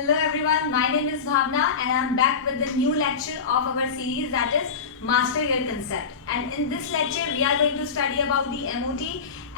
Hello everyone, my name is Bhavna and I am back with the new lecture of our series, that is Master Your Concept. And in this lecture we are going to study about the MOT,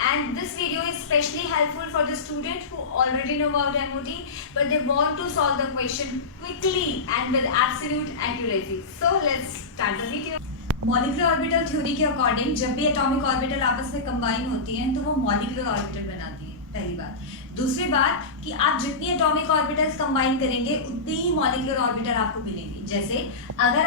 and this video is especially helpful for the student who already know about MOT but they want to solve the question quickly and with absolute accuracy. So let's start the video. Molecular orbital theory के according जब भी atomic orbital आपस में combine होती हैं तो वो molecular orbital बनाती हैं, पहली बात। दूसरी बात कि आप जितनी एटॉमिक ऑर्बिटल्स कंबाइन करेंगे उतनी ही मॉलिक्यूलर ऑर्बिटल आपको मिलेंगी। जैसे अगर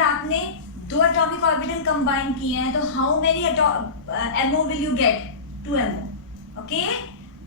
आपने दो एटॉमिक ऑर्बिटल कंबाइन किए हैं तो how many MO will you get? 2 MO, okay.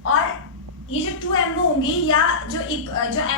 और ये जो 2 MO होंगी या जो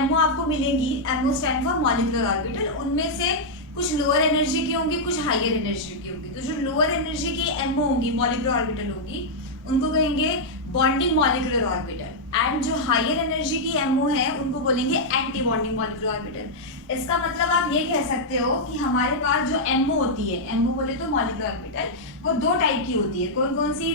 MO आपको मिलेंगी, MO stand for molecular orbital, उनमें से कुछ लोअर एनर्जी की होंगी, कुछ हायर एनर्जी की होंगी। तो जो लोअर एनर्जी की MO होंगी, मॉलिक्यूलर ऑर्बिटल होगी, उनको कहेंगे बॉन्डिंग मॉलिक्यूलर ऑर्बिटल, एंड जो हायर एनर्जी की MO है उनको बोलेंगे एंटी बॉन्डिंग मॉलिक्यूलर ऑर्बिटल। इसका मतलब आप ये कह सकते हो कि हमारे पास जो MO होती है, MO बोले तो मॉलिक्यूलर ऑर्बिटल, वो दो टाइप की होती है। कौन कौन सी?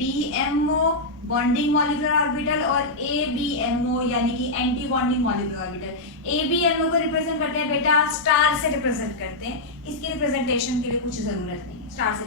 BMO बॉन्डिंग मॉलिक्यूलर ऑर्बिटल और ABMO यानी कि anti bonding molecular orbital. ABMO को रिप्रेजेंट करते हैं बेटा स्टार से रिप्रेजेंट करते हैं, इसकी रिप्रेजेंटेशन के लिए कुछ जरूरत नहीं है स्टार से।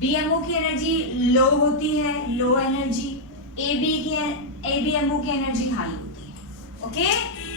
BMO की एनर्जी लो होती है, लो एनर्जी। ABMO की एनर्जी हाई होती है, ओके।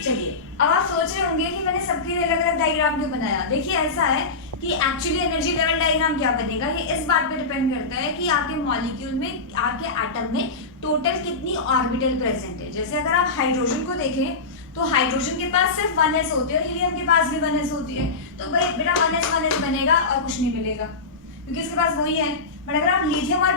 चलिए, अब आप सोच रहे होंगे कि मैंने सबके लिए अलग अलग डायग्राम क्यों बनाया। देखिए ऐसा है कि एक्चुअली एनर्जी लेवल डायग्राम क्या बनेगा, ये इस बात पे डिपेंड करता है कि आपके मॉलिक्यूल में, आपके एटम में टोटल कितनी ऑर्बिटल प्रेजेंट है। जैसे अगर आप हाइड्रोजन को देखें तो हाइड्रोजन के पास सिर्फ 1s होती है और हीलियम के पास भी 1s होती है, तो भाई बेटा 1s बनेगा और कुछ नहीं मिलेगा क्योंकि इसके पास वही है। बट अगर आप लिथियम और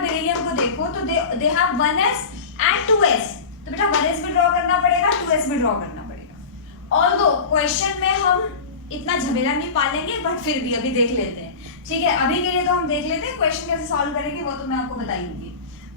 बेरिलियम को देखो तो they have 1s and 2s, तो बेटा 1s भी ड्रॉ करना पड़ेगा, 2s भी ड्रॉ करना पड़ेगा। ऑल्दो क्वेश्चन में हम इतना झमेला नहीं पालेंगे बट फिर भी अभी देख लेते हैं, ठीक है। अभी के लिए तो हम देख लेते हैं, क्वेश्चन कैसे सॉल्व करेंगे वो तो मैं आपको बताऊंगी।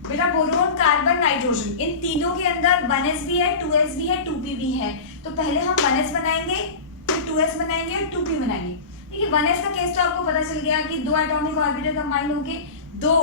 बेटा बोरोन, कार्बन, नाइट्रोजन, इन तीनों के अंदर 1s भी है, 2s भी है, 2p भी है। तो पहले हम 1s बनाएंगे, फिर 2s बनाएंगे और 2p बनाएंगे। देखिए 1s का केस तो आपको पता चल गया कि दो एटॉमिक ऑर्बिटल कंबाइन होके दो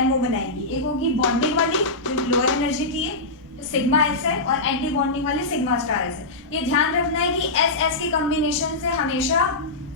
MO बनाएंगी। एक होगी बॉन्डिंग वाली जो लोअर एनर्जी की है, तो सिग्मा S है, और एंटी बॉन्डिंग वाली सिग्मा स्टार S है। ये ध्यान रखना है कि S के कॉम्बिनेशन से हमेशा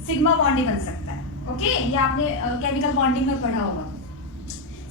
सिग्मा बॉन्ड बन सकता है, ओके। ये आपने केमिकल बॉन्डिंग में पढ़ा होगा।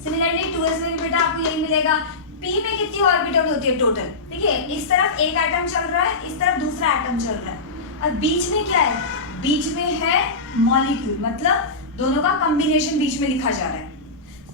सिमिलरली 2s में भी बेटा आपको यही मिलेगा। P में कितनी ऑर्बिटल होती है टोटल? देखिए इस तरफ एक एटम चल रहा है, इस तरफ दूसरा एटम चल रहा है, और बीच में क्या है? बीच में है मॉलिक्यूल, मतलब दोनों का कॉम्बिनेशन बीच में लिखा जा रहा है।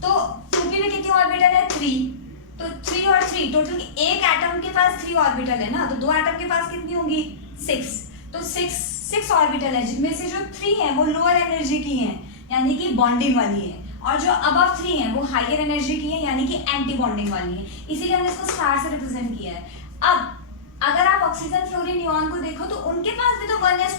तो 2p में कितनी ऑर्बिटल है? 3। तो 3 और 3 टोटल, एक एटम के पास 3 ऑर्बिटल है ना, तो दो एटम के पास कितनी होंगी? 6। तो 6 ऑर्बिटल है, जिनमें से जो 3 है वो लोअर एनर्जी की है यानी कि बॉन्डिंग वाली है, और जो अबव 3 है वो हायर एनर्जी की है यानी कि एंटी बॉन्डिंग वाली है। इसीलिए हमने इसको स्टार से रिप्रेजेंट किया है। अब अगर आप ऑक्सीजन, फ्लोरीन, नियॉन को देखो तो उनके पास भी तो 1s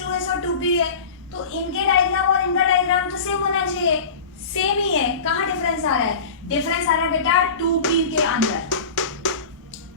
2s और 2p है, तो इनके डायग्राम और इनका डायग्राम तो सेम होना चाहिए, सेम ही है। कहाँ डिफरेंस आ रहा है? डिफरेंस आ रहा है बेटा 2p के अंदर,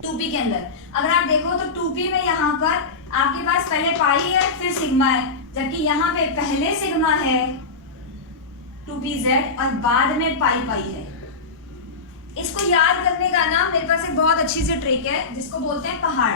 2p के अंदर। अगर आप देखो तो 2p में यहाँ पर आपके पास पहले पाई है फिर सिग्मा है, जबकि यहाँ पे पहले सिग्मा है 2pz और बाद में पाई है। इसको याद करने का ना मेरे पास एक बहुत अच्छी सी ट्रिक है जिसको बोलते हैं पहाड़।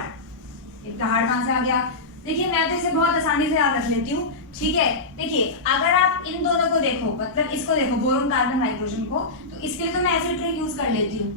ये पहाड़ कहाँ से आ गया? देखिए मैं तो इसे बहुत आसानी से याद रख लेती हूँ, ठीक है। देखिए अगर आप इन दोनों को देखो, मतलब इसको देखो बोरोन, कार्बन, नाइट्रोजन को, तो इसके लिए तो मैं ऐसे ट्रिक यूज कर लेती हूँ।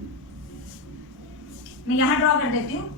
मैं यहाँ ड्रॉ कर देती हूँ।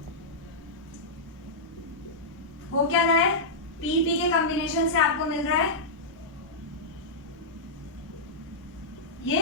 हो क्या रहा है? PP के कॉम्बिनेशन से आपको मिल रहा है ये।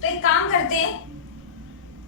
तो एक काम करते हैं,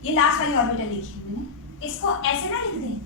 ये लास्ट वाली ऑर्बिटल लिखी मैंने, इसको ऐसे ना लिख दें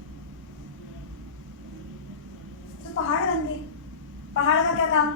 तो पहाड़ बन गए। पहाड़ का क्या काम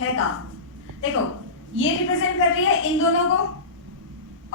है? काम देखो, ये रिप्रेजेंट कर रही है इन दोनों को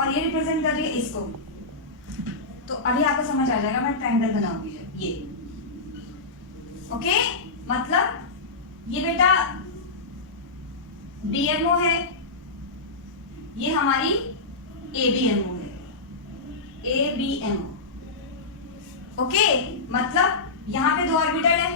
और ये रिप्रेजेंट कर रही है इसको। तो अभी आपको समझ आ जाएगा, मैं ट्रायंगल बनाऊंगी ये, ओके। मतलब ये बेटा BMO है, ये हमारी ABMO है, ABMO, ओके। मतलब यहाँ पे 2 ऑर्बिटल है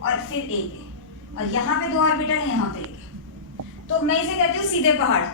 और फिर एक है, और यहाँ पे 2 ऑर्बिटल है, यहाँ पे एक है। तो मैं इसे कहती हूँ सीधे पहाड़।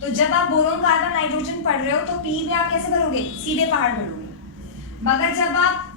तो जब आप बोरोन, कार्बन, नाइट्रोजन पढ़ रहे हो तो P में आप कैसे भरोगे? सीधे पहाड़ भरोगे। मगर जब आप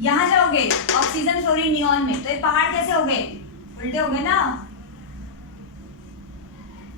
यहाँ जाओगे ऑक्सीजन फ्लोरीन नियॉन में, तो ये पहाड़ कैसे हो गए, उल्टे हो गए ना,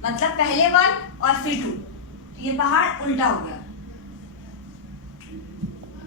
मतलब पहले 1 और फिर 2, तो ये पहाड़ उल्टा हो गया।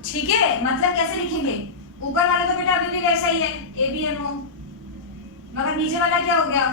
ठीक है, मतलब कैसे लिखेंगे, ऊपर वाला तो बेटा अभी भी वैसा ही है ABMO, मगर नीचे वाला क्या हो गया,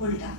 उल्टा।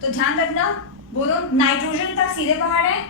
तो ध्यान रखना, बोरोन नाइट्रोजन तक सीधे पहाड़ है,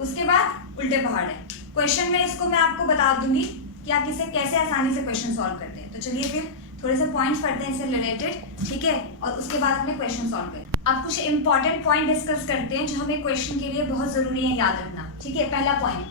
उसके बाद उल्टे पहाड़ है। क्वेश्चन में इसको मैं आपको बता दूंगी कि आप इसे कैसे आसानी से क्वेश्चन सॉल्व करते हैं। तो चलिए फिर थोड़े से पॉइंट्स पढ़ते हैं इससे रिलेटेड, ठीक है, और उसके बाद अपने क्वेश्चन सॉल्व करें। अब कुछ इंपॉर्टेंट पॉइंट डिस्कस करते हैं जो हमें क्वेश्चन के लिए बहुत जरूरी है याद रखना। ठीक है, पहला पॉइंट,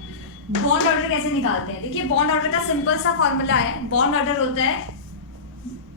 बॉन्ड ऑर्डर कैसे निकालते हैं। देखिए बॉन्ड ऑर्डर का सिंपल सा फॉर्मूला है, बॉन्ड ऑर्डर होता है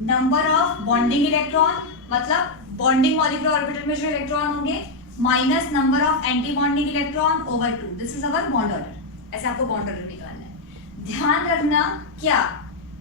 नंबर ऑफ बॉन्डिंग इलेक्ट्रॉन, मतलब बॉन्डिंग मॉलिक्यूलर ऑर्बिटल में जो इलेक्ट्रॉन होंगे minus number of anti bonding electron over 2, this is our bond order. ऐसे आपको बॉन्ड ऑर्डर निकालना है। ध्यान रखना क्या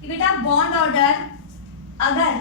कि बेटा बॉन्ड ऑर्डर अगर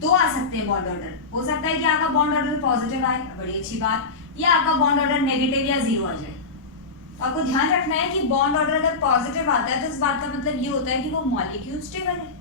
2 आ सकते हैं, बॉन्ड ऑर्डर हो सकता है कि आपका बॉन्ड ऑर्डर पॉजिटिव आए, बड़ी अच्छी बात, या आपका बॉन्ड ऑर्डर नेगेटिव या 0 आ जाए। तो आपको ध्यान रखना है कि बॉन्ड ऑर्डर अगर पॉजिटिव आता है तो इस बात का मतलब ये होता है कि वो मॉलिक्यूल स्टेबल है,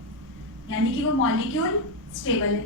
यानी कि वो मॉलिक्यूल स्टेबल है।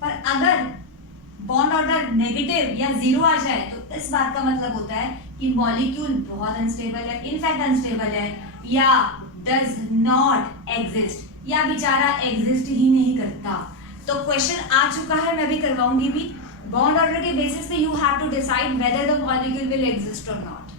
पर अगर बॉन्ड ऑर्डर नेगेटिव या 0 आ जाए तो इस बात का मतलब होता है कि मॉलिक्यूल बहुत अनस्टेबल है, इनफैक्ट अनस्टेबल है, या डज नॉट एग्जिस्ट, या बेचारा एग्जिस्ट ही नहीं करता। तो क्वेश्चन आ चुका है, मैं भी करवाऊंगी भी, बॉन्ड ऑर्डर के बेसिस पे you have to decide whether the molecule will exist or not,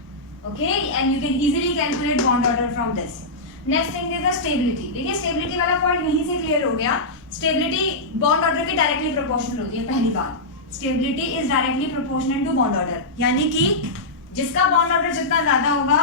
okay, and you can easily calculate bond order from this. Next thing is the stability. देखिए स्टेबिलिटी वाला पॉइंट यहीं से clear हो गया। Stability bond order के directly proportional होती है। पहली बात, stability is directly proportional to bond order, यानी कि जिसका बॉन्ड ऑर्डर जितना ज्यादा होगा,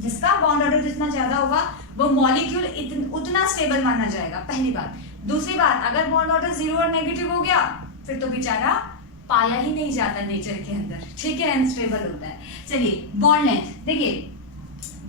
जिसका बॉन्ड ऑर्डर जितना ज्यादा होगा वो मॉलिक्यूल उतना स्टेबल माना जाएगा, पहली बात। दूसरी बात, अगर बॉन्ड ऑर्डर 0 और नेगेटिव हो गया फिर तो बेचारा पाया ही नहीं जाता नेचर के अंदर, ठीक है, अनस्टेबल होता है। चलिए बॉन्ड लेंथ, देखिए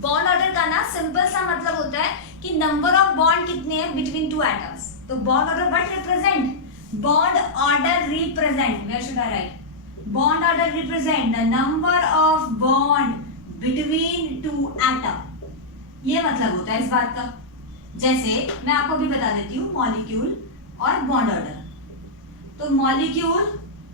बॉन्ड ऑर्डर का ना सिंपल सा मतलब होता है कि नंबर ऑफ बॉन्ड कितने हैं बिटवीन 2 एटम्स। तो bond order what represent, bond order represent, where should I write, bond order represent the number of bond between 2 atom, ये मतलब होता है इस बात का। जैसे मैं आपको भी बता देती हूँ मॉलिक्यूल और बॉन्ड ऑर्डर। तो मॉलिक्यूल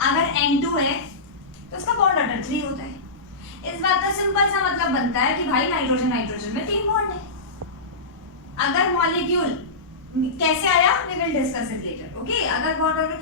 अगर N2 है तो उसका बॉन्ड ऑर्डर 3 होता है। इस बात का सिंपल सा मतलब बनता है कि भाई नाइट्रोजन नाइट्रोजन में 3 बॉन्ड है। अगर मॉलिक्यूल कैसे आया we will discuss it later, okay. अगर बॉन्ड ऑर्डर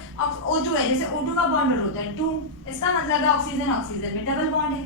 O2 है, जैसे O2 का बॉन्ड ऑर्डर होता है 2, इसका मतलब है ऑक्सीजन ऑक्सीजन में डबल बॉन्ड है।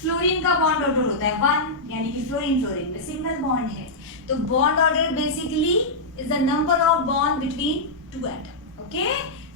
फ्लोरीन का बॉन्ड ऑर्डर होता है 1, यानी कि फ्लोरीन फ्लोरीन में सिंगल बॉन्ड है। तो bond order basically is the number of bond between 2 atom, okay.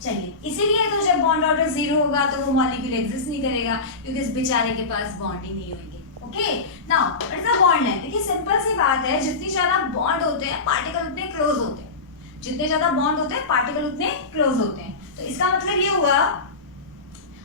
चलिए, इसीलिए तो जब बॉन्ड ऑर्डर 0 होगा तो वो मॉलिक्यूल एग्जिस्ट नहीं करेगा, क्योंकि इस बेचारे के पास बॉन्ड ही नहीं होंगे, okay. Now what is the bond length. देखिए सिंपल सी बात है, जितनी ज्यादा बॉन्ड होते हैं पार्टिकल उतने क्लोज होते हैं, जितने ज्यादा बॉन्ड होते हैं पार्टिकल उतने क्लोज होते हैं। तो इसका मतलब ये हुआ,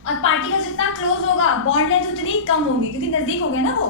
और पार्टिकल जितना क्लोज होगा बॉन्ड लेंथ उतनी कम होगी, क्योंकि नजदीक हो गए ना वो।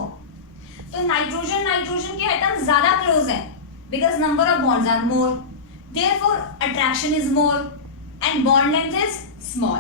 तो नाइट्रोजन नाइट्रोजन के एटम ज्यादा क्लोज हैं because number of bonds are more, therefore attraction is more and bond length is small.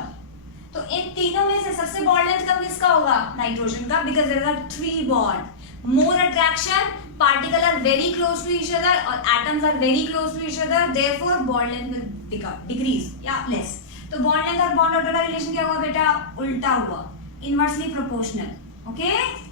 तो इन तीनों में से सबसे बॉन्ड लेंथ कम किसका होगा, नाइट्रोजन का, because there are 3 bond, more attraction, particle are very close to each other और atoms are very close to each other, therefore bond length will decrease या लेस। तो बॉन्ड लेंथ और bond order का relation क्या हुआ बेटा, उल्टा हुआ, इनवर्सली प्रोपोर्शनल, ओके।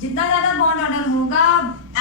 जितना ज्यादा बॉन्ड ऑर्डर होगा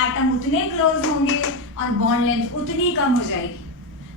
एटम उतने क्लोज होंगे और बॉन्ड लेंथ उतनी कम हो जाएगी।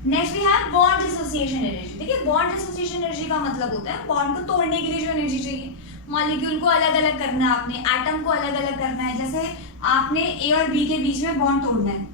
Next we have bond dissociation energy. देखिए बॉन्ड डिसोसिएशन एनर्जी का मतलब होता है बॉन्ड को तोड़ने के लिए जो एनर्जी चाहिए, मॉलिक्यूल को अलग अलग करना है आपने, एटम को अलग अलग करना है। जैसे आपने ए और बी के बीच में बॉन्ड तोड़ना है,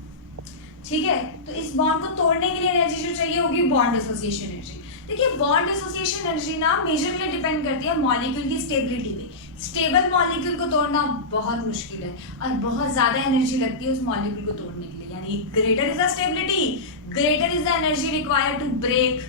ठीक है, तो इस बॉन्ड को तोड़ने के लिए एनर्जी जो चाहिए होगी बॉन्ड डिसोसिएशन एनर्जी। देखिए बॉन्ड डिसोसिएशन एनर्जी ना मेजरली डिपेंड करती है मॉलिक्यूल की स्टेबिलिटी पे। स्टेबल मॉलिक्यूल को तोड़ना बहुत मुश्किल है और बहुत ज्यादा एनर्जी लगती है उस मॉलिक्यूल को तोड़ने के लिए, यानी greater is the stability, greater is the energy required to break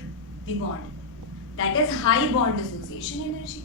the bond, that is high bond dissociation energy.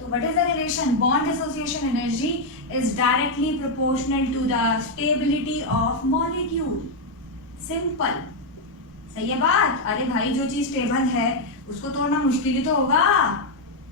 तो what is the relation, bond dissociation energy is directly proportional to the stability of molecule, simple. सही है बात। अरे भाई जो चीज stable है उसको तोड़ना मुश्किल ही तो होगा,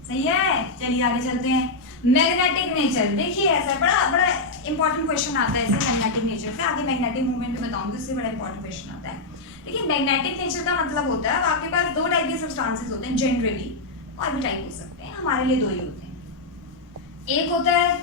सही है। चलिए आगे चलते हैं। मैग्नेटिक नेचर, देखिए ऐसा बड़ा बड़ा इंपॉर्टेंट क्वेश्चन आता है इससे मैग्नेटिक नेचर से, आगे मैग्नेटिक मूवमेंट भी बताऊंगी, उससे बड़ा इंपॉर्टेंट क्वेश्चन आता है। देखिए मैग्नेटिक नेचर का मतलब होता है आपके पास दो टाइप के सब्सटेंसेस होते हैं जनरली, और भी टाइप हो सकते हैं, हमारे लिए दो ही होते हैं। एक होता है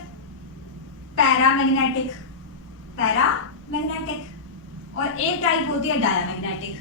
पैरामैग्नेटिक, और एक टाइप होती है डायामैग्नेटिक।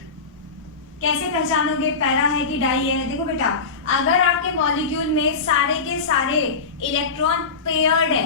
कैसे पहचानोगे पैरा है कि डाई है? देखो बेटा, अगर आपके मॉलिक्यूल में सारे के सारे इलेक्ट्रॉन पेयर्ड है,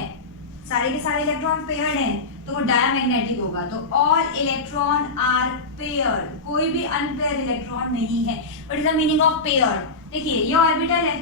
सारे के सारे इलेक्ट्रॉन पेयर्ड हैं, तो वो डायामैग्नेटिक होगा। तो ऑल इलेक्ट्रॉन आर पेयर्ड, कोई भी अनपेयर्ड इलेक्ट्रॉन नहीं है। What is the meaning of paired? देखिए ये ऑर्बिटल है,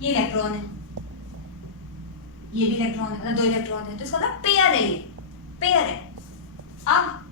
ये इलेक्ट्रॉन है, ये भी इलेक्ट्रॉन है, मतलब दो इलेक्ट्रॉन है, तो इसका मतलब पेयर है, ये पेयर है। अब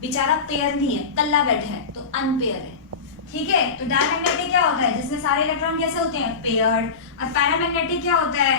बेचारा पेयर नहीं है, तल्ला बैठा है, तो अनपेयर है, ठीक है। तो डायमैग्नेटिक क्या होता है? जिसमें सारे इलेक्ट्रॉन कैसे होते हैं? पेयर्ड। और पैरामैग्नेटिक क्या होता है?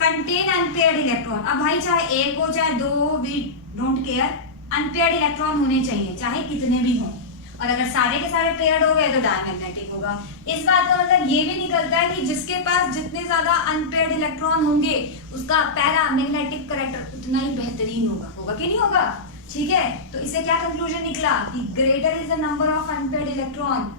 Contain unpaired electron. अब भाई चाहे एक हो चाहे दो, we don't care, unpaired electron होने चाहिए, चाहे कितने भी हों। और अगर सारे के सारे पेयर्ड हो गए तो डायमैग्नेटिक होगा। इस बात का मतलब ये भी निकलता है कि जिसके पास जितने ज्यादा अनपेयर्ड इलेक्ट्रॉन होंगे उसका पैरामैग्नेटिक करैक्टर उतना ही बेहतरीन होगा, होगा कि नहीं होगा? ठीक है, तो इससे क्या कंक्लूजन निकला कि greater is the number of unpaired electron,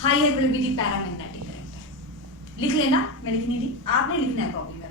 higher will be the paramagnetic character. लिख लेना, मैं लिख नहीं दी, आपने लिखना है कॉपी में,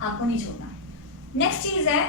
आपको नहीं छोड़ना। नेक्स्ट चीज है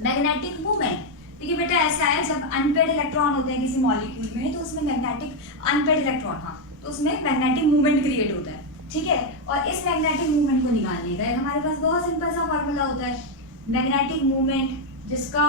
मैग्नेटिक मूवमेंट। देखिए बेटा ऐसा है, जब अनपेयर्ड इलेक्ट्रॉन होते हैं किसी मॉलिक्यूल में तो उसमें मैग्नेटिक, अनपेयर्ड इलेक्ट्रॉन, हाँ, तो उसमें मैग्नेटिक मूवमेंट क्रिएट होता है, ठीक है। और इस मैग्नेटिक मूवमेंट को निकालने का हमारे पास बहुत सिंपल सा फॉर्मूला होता है, मैग्नेटिक मूवमेंट जिसका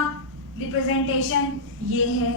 रिप्रेजेंटेशन ये है,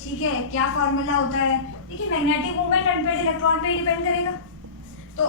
ठीक है। क्या फॉर्मूला होता है? देखिए मैग्नेटिक मूवमेंट अनपेयर्ड इलेक्ट्रॉन पे ही डिपेंड करेगा, तो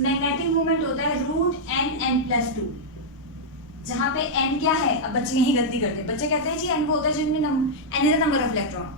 मैग्नेटिक मूवमेंट होता है √n+2, जहां पे n क्या है? अब बच्चे यही गलती करते हैं, बच्चे कहते हैं जी n वो होता है जिनमें n is the number of electron.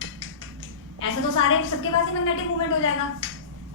ऐसा तो सारे सबके पास ही मैग्नेटिक मूवमेंट हो जाएगा।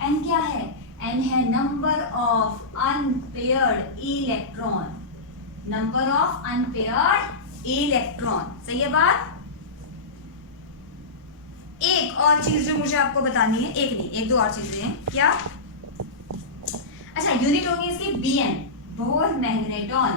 n क्या है? n है number of unpaired electron, number of unpaired electron, सही है बात। एक और चीज जो मुझे आपको बतानी है, एक नहीं एक दो और चीजें हैं, क्या? अच्छा, यूनिट होगी इसकी Bn, Bohr magneton,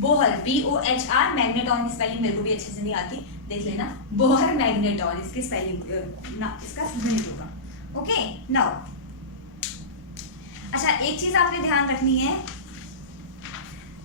Bohr BOHR, magneton की स्पेलिंग मेरे को भी अच्छे से नहीं आती, देख लेना, बोहर मैग्नेटॉन इसकी स्पेलिंग ना, इसका यूनिट होगा। ओके नाउ, अच्छा एक चीज आपने ध्यान रखनी है,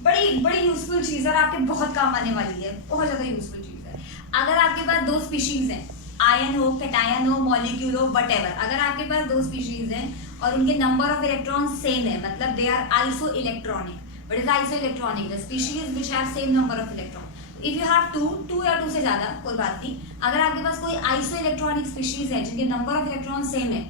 बड़ी बड़ी यूजफुल चीज है और आपके बहुत काम आने वाली है, बहुत ज्यादा यूजफुल चीज है। अगर आपके पास दो स्पीशीज हैं, आयन हो, कैटायन हो, मॉलिक्यूल हो, व्हाटएवर, अगर आपके पास दो स्पीशीज हैं और उनके नंबर ऑफ इलेक्ट्रॉन सेम है, मतलब they are iso electronic. What is iso electronic? The species which have same number of electron. If you have two या टू से ज्यादा, कोई बात नहीं, अगर आपके पास कोई आइसो इलेक्ट्रॉनिक स्पीशीज है जिनके नंबर ऑफ इलेक्ट्रॉन सेम है,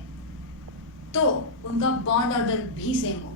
तो उनका बॉन्ड ऑर्डर भी सेम होगा।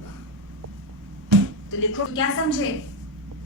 तो लिखो, क्या समझे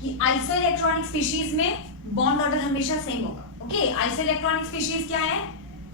कि आइसो इलेक्ट्रॉनिक स्पीशीज में बॉन्ड ऑर्डर हमेशा सेम होगा। ओके, आइसो इलेक्ट्रॉनिक स्पीशीज क्या है?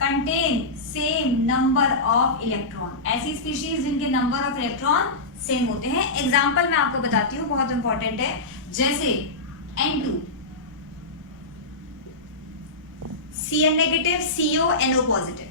Contain same number of electron, ऐसी स्पीशीज जिनके नंबर ऑफ इलेक्ट्रॉन सेम होते हैं। एग्जांपल मैं आपको बताती हूँ, बहुत इंपॉर्टेंट है, जैसे N2 Cn negative CO NO positive,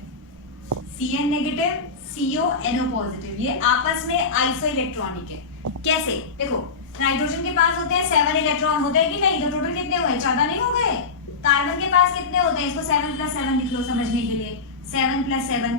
Cn negative CO NO positive, ये आपस में आइसो इलेक्ट्रॉनिक है। कैसे? देखो, नाइट्रोजन के पास होते हैं 7 इलेक्ट्रॉन, होते हैं कि नहीं? तो टोटल कितने हुए? 14 नहीं हो गए? कार्बन के पास कितने होते हैं? इसको 7 + 7 लिख लो समझने के लिए, 7 + 7।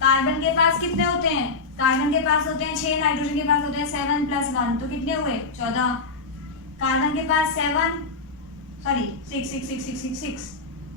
कार्बन के पास कितने होते हैं? कार्बन के पास होते हैं 6, नाइट्रोजन के पास होते हैं 7 + 1, तो कितने हुए? 14। कार्बन के पास 6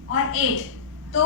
और 8, तो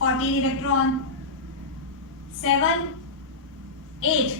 14 इलेक्ट्रॉन। 7 8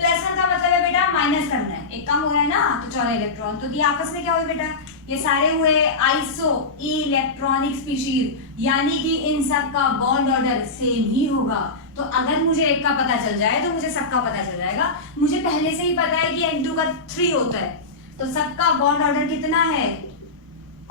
+1 का मतलब है बेटा माइनस करना है, एक कम हो रहा है ना, तो 14 इलेक्ट्रॉन। तो ये आपस में क्या हुए बेटा? ये सारे हुए आइसो इलेक्ट्रॉनिक स्पीशीज, यानी कि इन सब का बॉन्ड ऑर्डर सेम ही होगा। तो अगर मुझे एक का पता चल जाए तो मुझे सबका पता चल जाएगा। मुझे पहले से ही पता है कि N2 का 3 होता है, तो सबका बॉन्ड ऑर्डर कितना है?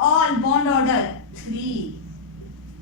ऑल बॉन्ड ऑर्डर 3,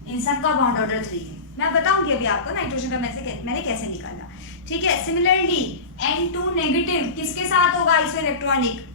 इन सब का बॉन्ड ऑर्डर 3 है। मैं बताऊंगी अभी आपको नाइट्रोजन का मैंने कैसे निकाला, ठीक है। सिमिलरली N2 नेगेटिव किसके साथ होगा iso electronic?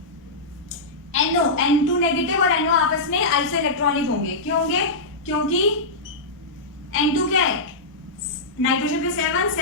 NO, N2 negative और NO आपस में आइसो इलेक्ट्रॉनिक होंगे। क्यों होंगे? क्योंकि N2 क्या है? नाइट्रोजन पे 7 +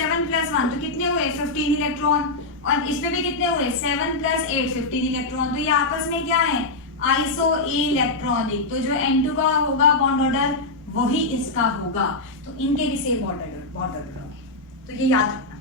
1, तो कितने हुए? 15 इलेक्ट्रॉन। और इसमें भी कितने हुए 7 + 8 15 इलेक्ट्रॉन। तो ये आपस में क्या है आइसो इलेक्ट्रॉनिक। तो जो N2 का होगा बॉन्ड ऑर्डर वही इसका होगा, तो इनके भी सेम बॉन्ड ऑर्डर होंगे। तो ये याद रखना।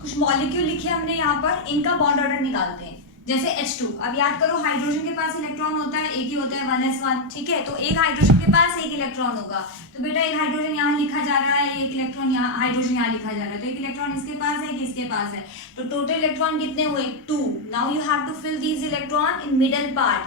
कुछ मॉलिक्यूल लिखे हमने यहाँ पर, इनका बॉन्ड ऑर्डर निकालते हैं। जैसे H2, अब याद करो हाइड्रोजन के पास इलेक्ट्रॉन होता है एक ही होता है 1s1, ठीक है। तो एक हाइड्रोजन के पास एक इलेक्ट्रॉन होगा, तो बेटा एक हाइड्रोजन यहाँ लिखा जा रहा है, एक इलेक्ट्रॉन यहाँ हाइड्रोजन यहाँ लिखा जा रहा है, तो एक इलेक्ट्रॉन इसके पास है एक इसके पास है, तो टोटल इलेक्ट्रॉन कितने हुए 2। Now you have to fill these electron in middle part,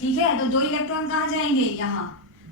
ठीक है। तो 2 इलेक्ट्रॉन कहाँ जाएंगे यहाँ,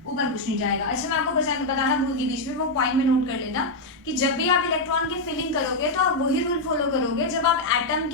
ऊपर कुछ नहीं जाएगा। अच्छा मैं आपको बताना भूल गई बीच में, वो पॉइंट में नोट कर लेना कि जब भी आप इलेक्ट्रॉन की फिलिंग करोगे तो आप वही रूल फॉलो करोगे जब आप एटम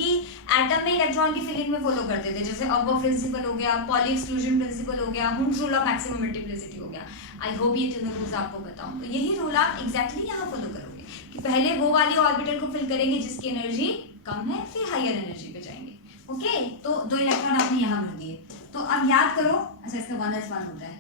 में इलेक्ट्रॉन की फिलिंग में फॉलो करते थे। जैसे अबो प्रिंसिपल हो गया, पॉली एक्सक्लूजन प्रिंसिपल हो गया, हुम्स रूल ऑफ मैक्सिमम मल्टीप्लिसिटी हो गया। आई होप ये तीनों रूल्स आपको बताऊं, तो यही रूल आप एग्जैक्टली यहाँ फॉलो करोगे कि पहले वो वाली ऑर्बिटल को फिल करेंगे जिसकी एनर्जी कम है, फिर हायर एनर्जी पे जाएंगे। ओके, तो 2 इलेक्ट्रॉन आपने यहाँ भर दिए। तो अब याद करो, अच्छा इसका 1s1 होता है,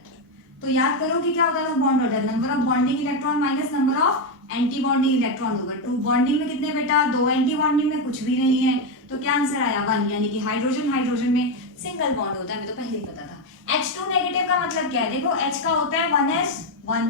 तो याद करो कि क्या होता था bond order, number of bonding electron minus number of anti bonding electron होगा। 2 बॉन्डिंग में कितने बेटा 2, एंटी बॉन्डिंग में कुछ भी नहीं है, तो क्या आंसर आया 1, यानी कि हाइड्रोजन में सिंगल बॉन्ड होता है, मुझे तो पहले ही पता था। H2 नेगेटिव का मतलब क्या है, देखो H का होता है 1s1,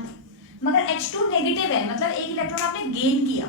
मगर H2 नेगेटिव है मतलब एक इलेक्ट्रॉन आपने गेन किया,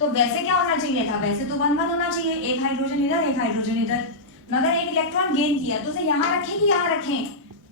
तो वैसे क्या होना चाहिए था, वैसे तो 1 1 होना चाहिए, एक हाइड्रोजन इधर एक हाइड्रोजन इधर, मगर एक इलेक्ट्रॉन गेन किया तो उसे यहाँ रखें कि यहाँ रखें,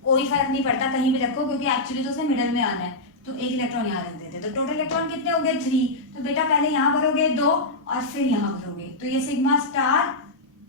कोई फर्क नहीं पड़ता, कहीं भी रखो क्योंकि एक्चुअली तो उसे मिडल में आना है, तो एक इलेक्ट्रॉन यहाँ रख देते। तो टोटल इलेक्ट्रॉन कितने हो गए 3, तो बेटा पहले यहाँ भरोगे 2 और फिर यहाँ भरोगे, तो ये सिग्मा स्टार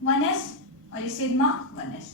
1s और ये सिग्मा 1s।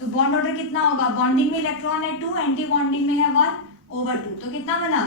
तो बॉन्ड ऑर्डर कितना होगा, बॉन्डिंग में इलेक्ट्रॉन है 2, एंटी बॉन्डिंग में है 1/2, तो कितना बना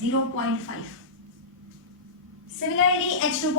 0.5। सिमिलरली H2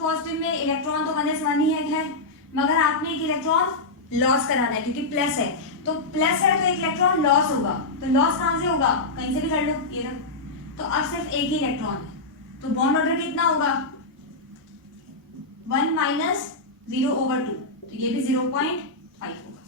पॉजिटिव में इलेक्ट्रॉन तो 1s1 ही है, मगर आपने एक इलेक्ट्रॉन लॉस कराना है क्योंकि प्लस है, तो प्लस है तो एक इलेक्ट्रॉन लॉस होगा, तो लॉस कहां से होगा, कहीं से भी कर लो ये रहा, तो अब सिर्फ एक ही इलेक्ट्रॉन है, तो बॉन्ड ऑर्डर कितना होगा 1 - 0/2, तो ये भी 0.5 होगा।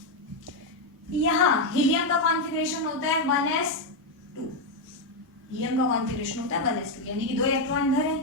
यहाँ हीलियम का कॉन्फ़िगरेशन होता है 1s2, हीलियम का कॉन्फ़िगरेशन होता है 1s2, यानी कि 2 इलेक्ट्रॉन इधर है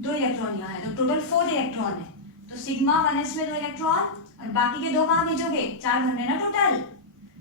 2 इलेक्ट्रॉन यहाँ है, तो टोटल 4 इलेक्ट्रॉन है, तो सिग्मा 1s में 2 इलेक्ट्रॉन और बाकी के 2 कहाँ भेजोगे, 4 भरने ना टोटल,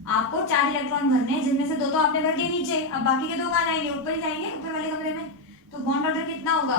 आपको 4 इलेक्ट्रॉन भरने हैं जिनमें से 2 तो आपने भर दिए नीचे, अब बाकी के 2 कहाँ जाएंगे, ऊपर ही जाएंगे, ऊपर वाले कमरे में। तो बॉन्ड ऑर्डर कितना होगा,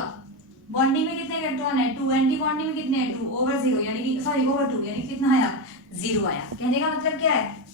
बॉन्डिंग में कितने इलेक्ट्रॉन है 2, एंटी बॉन्डिंग में कितने हैं 2/0, यानी कि सॉरी 2 यानी कि कितना आया 0 आया। कहने का मतलब क्या है,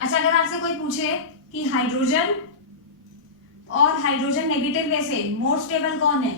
अच्छा अगर आपसे कोई पूछे कि हाइड्रोजन और हाइड्रोजन नेगेटिव में से मोस्ट स्टेबल कौन है,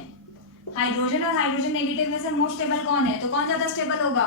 हाइड्रोजन और हाइड्रोजन नेगेटिव में से मोस्ट स्टेबल कौन है, तो कौन ज्यादा स्टेबल होगा,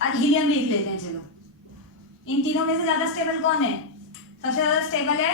हीलियम लिख लेते हैं चलो, इन तीनों में से ज्यादा स्टेबल कौन है, सबसे ज्यादा स्टेबल है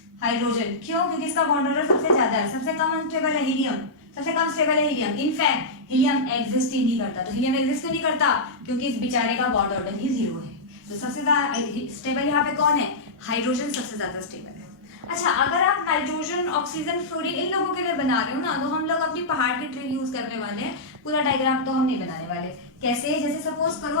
हाइड्रोजन, क्यों, क्योंकि इसका बॉन्ड ऑर्डर सबसे ज्यादा है, सबसे कम अनस्टेबल है हीलियम, सबसे कम स्टेबल है हीलियम, इनफैक्ट हीलियम एग्जिस्ट ही नहीं करता, तो हीलियम एग्जिस्ट क्यों नहीं करता, क्योंकि इस बेचारे का बॉन्ड ऑर्डर ही 0 है, तो सबसे ज्यादा स्टेबल यहाँ पे कौन है, हाइड्रोजन सबसे ज्यादा स्टेबल है। अच्छा अगर आप नाइट्रोजन ऑक्सीजन फ्लोरीन इन लोगों के लिए बना रहे हो ना, तो हम लोग अपनी पहाड़ की ट्री यूज करने वाले हैं, पूरा डायग्राम तो हम नहीं बनाने वाले। कैसे, जैसे सपोज करो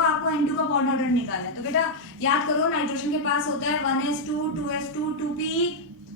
आपको N2 का बॉन्ड ऑर्डर निकालना है, तो बेटा याद करो नाइट्रोजन के पास होता है 1s2 2s2 2p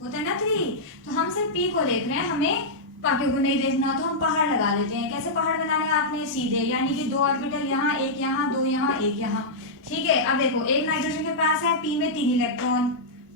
होता है ना 3, तो हम सिर्फ p को देख रहे हैं, हमें बाकी को नहीं देखना, तो हम पहाड़ लगा देते हैं। कैसे पहाड़ बनाने हैं आपने, सीधे, यानी कि 2 ऑर्बिटल यहाँ, एक यहाँ, 2 यहाँ, एक यहाँ, ठीक है। अब देखो एक नाइट्रोजन के पास है p में 3 इलेक्ट्रॉन,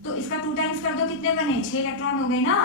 तो इसका 2 टाइम्स कर दो, कितने बने 6 इलेक्ट्रॉन हो गए ना,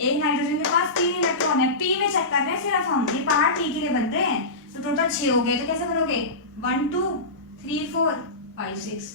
एक नाइट्रोजन के पास 3 इलेक्ट्रॉन है, p में चेक कर रहे हैं सिर्फ हम, ये पहाड़ p के लिए बन रहे हैं, तो टोटल 6 हो गए, तो कैसे भरोगे 1 2 3 4 5 6,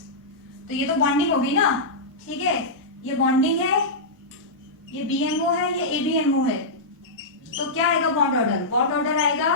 तो ये तो बॉन्डिंग हो गई ना, ठीक है, ये बॉन्डिंग है, ये BMO है, ये ABMO है, तो क्या आएगा बॉन्ड ऑर्डर, बॉन्ड ऑर्डर आएगा,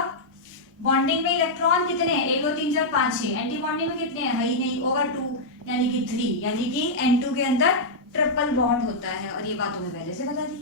बॉन्डिंग में इलेक्ट्रॉन कितने हैं 1 2 3 4 5 6, एंटी बॉन्डिंग में कितने हैं, है ही नहीं, /2 यानी कि 3, यानी कि N2 के अंदर ट्रिपल बॉन्ड होता है, और ये बातों में पहले से बता दी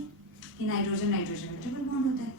कि नाइट्रोजन में ट्रिपल बॉन्ड होता है।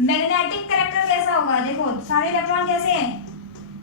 मैग्नेटिक कैरेक्टर कैसा होगा, देखो सारे इलेक्ट्रॉन कैसे हैं,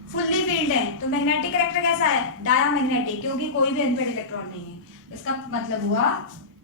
फुल्ली फील्ड है, तो मैग्नेटिक कैरेक्टर कैसा है, डायमैग्नेटिक, क्योंकि कोई भी अनपेड इलेक्ट्रॉन नहीं है, इसका मतलब हुआ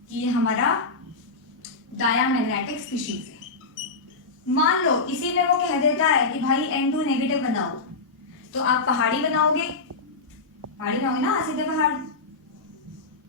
कि ये हमारा डायमैग्नेटिक स्पीशीज है। मान लो इसी में वो कह देता है कि भाई N2 नेगेटिव बनाओ, तो आप पहाड़ी बनाओगे ना, सीधे पहाड़,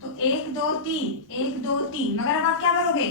तो 1 2 3 1 2 3, मगर अब आप क्या करोगे,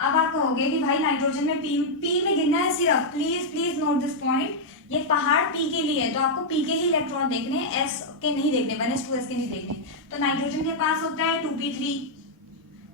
अब आप कहोगे कि भाई नाइट्रोजन में पी में गिनना है सिर्फ, प्लीज नोट दिस पॉइंट, ये पहाड़ पी के लिए है तो आपको पी के ही इलेक्ट्रॉन देखने, एस के नहीं देखने, 1s2s के नहीं देखने। तो नाइट्रोजन के पास होता है 2p3,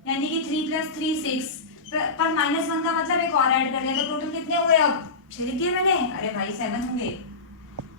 यानी कि 3 + 3 6, पर -1 का मतलब एक और ऐड कर दिया, तो टोटल कितने हुए? अब 6 लिख दिए मैंने, अरे भाई 7 होंगे।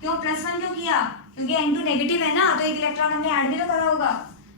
क्यों +1 क्यों किया? क्योंकि N2 नेगेटिव है ना, तो एक इलेक्ट्रॉन हमने ऐड भी तो करा होगा।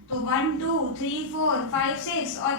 तो 1 2 3 4 5 6 और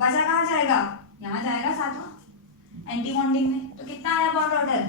बचा कहाँ जाएगा? यहाँ जाएगा सातवां एंटी बॉन्डिंग में। तो कितना आया बॉन्ड ऑर्डर?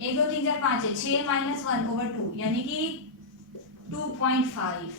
1 2 3 4 5 है, 6 - 1/2 यानी कि 2.5,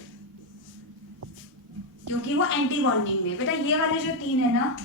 क्योंकि वो एंटी बॉन्डिंग में। बेटा ये वाले जो 3 है ना,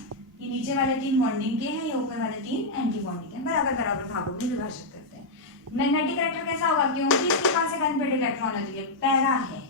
ये नीचे वाले 3 बॉन्डिंग के हैं, ये ऊपर वाले 3 एंटी बॉन्डिंग के, बराबर बराबर भागों में विभाजित करते हैं। मैग्नेटिक कैरेक्टर कैसा होगा? क्योंकि इसके पास एक अनपेड इलेक्ट्रॉन है, तो ये पैरा है,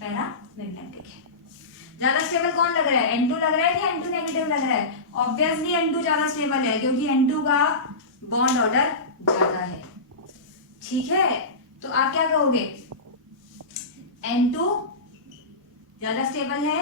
पैरा मैग्नेटिक है। ज्यादा स्टेबल कौन लग रहा है? N2 लग रहा है कि N2 नेगेटिव लग रहा है? ऑब्वियसली N2 ज्यादा स्टेबल है, क्योंकि N2 का बॉन्ड ऑर्डर ज्यादा है। ठीक है, तो आप क्या कहोगे? N2 ज्यादा स्टेबल है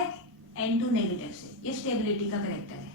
N2 नेगेटिव से, ये स्टेबिलिटी का कैरेक्टर है।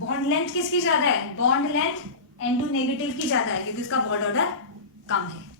बॉन्ड लेंथ किसकी ज्यादा है? बॉन्ड लेंथ N2 नेगेटिव की ज्यादा है, क्योंकि उसका बॉन्ड ऑर्डर कम है।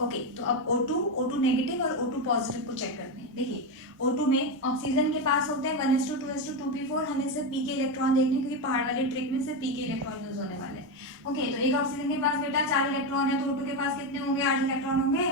ओके, तो अब O2 नेगेटिव और O2 पॉजिटिव को चेक करते हैं। देखिए O2 में ऑक्सीजन के पास होते हैं 1s2 2s2 2p4, हमें सिर्फ p के इलेक्ट्रॉन देखने, क्योंकि पहाड़ वाले ट्रिक में सिर्फ p के इलेक्ट्रॉन यूज होने वाले हैं। ओके, तो एक ऑक्सीजन के पास बेटा 4 इलेक्ट्रॉन है, तो O2 के पास कितने होंगे? 8 इलेक्ट्रॉन होंगे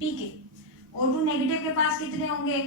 p के। O2 नेगेटिव के पास कितने होंगे?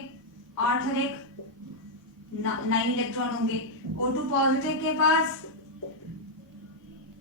8 और 1 9 इलेक्ट्रॉन होंगे। O2 पॉजिटिव के पास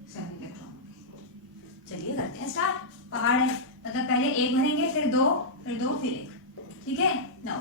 7 इलेक्ट्रॉन होंगे। चलिए करते हैं स्टार्ट। पहाड़ है, मतलब पहले 1 भरेंगे, फिर 2, फिर 2, फिर 1। ठीक है, नाउ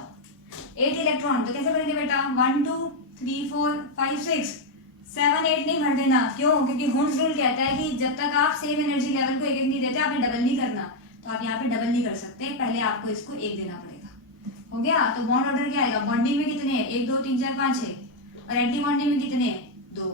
8 इलेक्ट्रॉन, तो कैसे भरेंगे बेटा? 1 2 3 4 5 6 7 8 नहीं भर देना। क्यों? क्योंकि हुंस रूल कहता है कि जब तक आप सेम एनर्जी लेवल को एक नहीं देते, आपने डबल नहीं करना। तो आप यहाँ पे डबल नहीं कर सकते, पहले आपको इसको 1 देना पड़ेगा। हो गया? तो बॉन्ड ऑर्डर क्या आएगा? बॉन्डिंग में कितने हैं? 1 2 3 4 5 6, और एंटी बॉन्डिंग में कितने हैं? 2।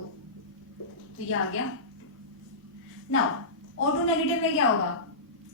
तो ये आ गया। नाउ O2 नेगेटिव में क्या होगा?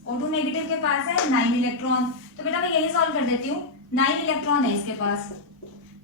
O2 नेगेटिव के पास है 9 इलेक्ट्रॉन, तो बेटा मैं यही सॉल्व कर देती हूँ। 9 इलेक्ट्रॉन है इसके पास,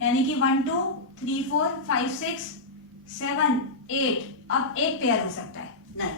यानी कि 1 2 3 4 5 6 7 8, अब एक पेयर हो सकता है 9।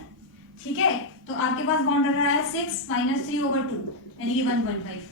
ठीक है, तो आपके पास बॉन्ड ऑर्डर आया 6 - 3/2, यानी कि 1.5।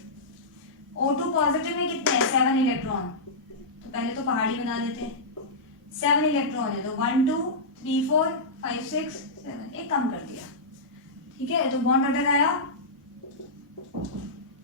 O2 पॉजिटिव में कितने हैं? 7 इलेक्ट्रॉन, तो पहले तो पहाड़ी बना लेते हैं। 7 इलेक्ट्रॉन है, तो 1 2 3 4 5 6 7, एक कम कर दिया। ठीक है, तो बॉन्ड ऑर्डर आया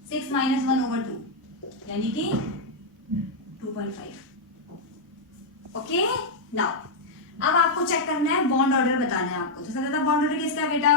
6 - 1/2, यानी कि 2.5। ओके, नाउ अब आपको चेक करना है, बॉन्ड ऑर्डर बताना है आपको। तो सबसे ज्यादा बॉन्ड ऑर्डर किसका है बेटा?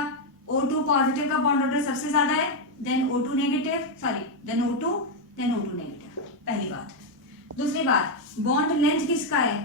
O2 पॉजिटिव का बॉन्ड ऑर्डर सबसे ज्यादा है, then O2 negative, sorry then O2, then O2 negative. पहली बात। दूसरी बात, बॉन्ड लेंथ किसका है?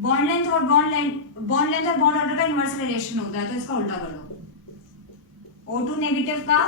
बॉन्ड लेंथ और बॉन्ड ऑर्डर का इनवर्स रिलेशन होता है, तो इसका उल्टा कर दो। O2 नेगेटिव का,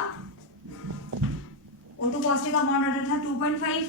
O2 पॉजिटिव का बॉन्ड ऑर्डर था 2.5,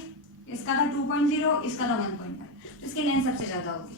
इसका था 2.0, इसका था 1.5, तो इसकी लेंथ सबसे ज्यादा होगी।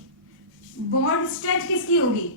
बॉन्ड स्ट्रेच किसकी होगी,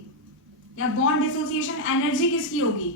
या बॉन्ड डिसोसिएशन एनर्जी किसकी होगी?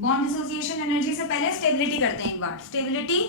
बॉन्ड डिसोसिएशन एनर्जी से पहले स्टेबिलिटी करते हैं एक बार। स्टेबिलिटी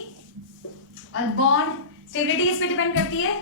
और बॉन्ड, स्टेबिलिटी किस पे डिपेंड करती है?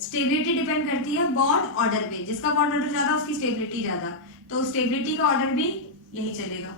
स्टेबिलिटी डिपेंड करती है बॉन्ड ऑर्डर पे। जिसका बॉन्ड ऑर्डर ज्यादा उसकी स्टेबिलिटी ज्यादा, तो स्टेबिलिटी का ऑर्डर भी यही चलेगा।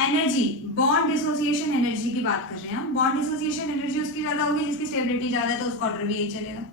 एनर्जी, बॉन्ड डिसोसिएशन एनर्जी की बात कर रहे हैं हम। बॉन्ड डिसोसिएशन एनर्जी उसकी ज्यादा होगी जिसकी स्टेबिलिटी ज्यादा है, तो उसका ऑर्डर भी यही चलेगा।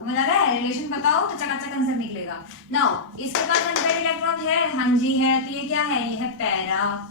समझ आ रहा है? रिलेशन बताओ तो चकाचक आंसर निकलेगा। नाउ इसके पास अनपेयर इलेक्ट्रॉन है, हाँ जी है, तो ये क्या है? ये है पैरा।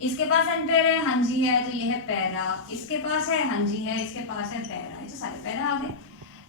इसके पास अनपेयर है, हाँ जी है, तो ये है पैरा। इसके पास है, हाँ जी है, इसके पास है पैरा। ये तो सारे पैरा आ गए।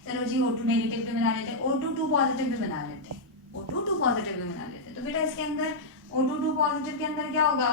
चलो जी O2 नेगेटिव पे बना लेते हैं, O2 2 पॉजिटिव पे बना लेते हैं, O2 2 पॉजिटिव पे बना लेते हैं। तो बेटा इसके अंदर O2 2 पॉजिटिव के अंदर क्या होगा?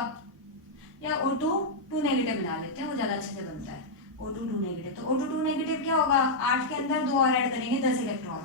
या O2 2 नेगेटिव बना लेते हैं, वो ज्यादा अच्छे से बनता है। O2 2 नेगेटिव, तो O2 2 नेगेटिव क्या होगा? 8 के अंदर 2 और ऐड करेंगे, 10 इलेक्ट्रॉन।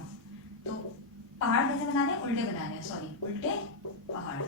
तो पहाड़ कैसे बनाने? उल्टे बनाने, सॉरी उल्टे पहाड़।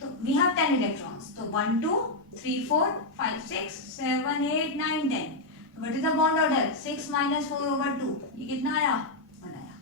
तो वी हैव 10 इलेक्ट्रॉन्स, तो 1 2 3 4 5 6 7 8 9 10। What is the bond order? 6 - 4/2, ये कितना आया? 1 आया।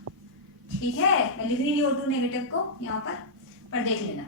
ठीक है, मैं लिख रही हूँ O2 नेगेटिव को यहाँ पर देख लेना।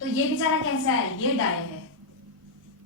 तो ये बेचारा कैसा है? ये डाई है,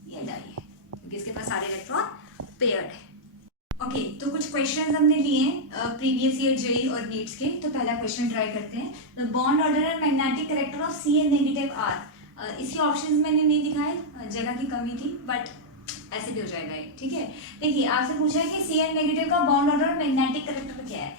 ये डाई है, क्योंकि इसके पास सारे इलेक्ट्रॉन पेयर्ड है। ओके तो कुछ क्वेश्चंस हमने लिए प्रीवियस ईयर जेई और नीट्स के। तो पहला क्वेश्चन ट्राई करते हैं। The bond order and magnetic character of Cn negative are. इसके ऑप्शंस मैंने नहीं दिखाए, जगह की कमी थी, बट ऐसे भी हो जाएगा ये, ठीक है। देखिए आपसे पूछा है कि Cn नेगेटिव का बॉन्ड ऑर्डर और मैग्नेटिक करेक्टर क्या है।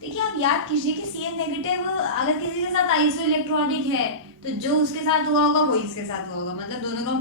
देखिए आप याद कीजिए कि Cn नेगेटिव अगर किसी के साथ आइसो इलेक्ट्रॉनिक है तो जो उसके साथ हुआ होगा वही इसके साथ हुआ होगा, मतलब दोनों का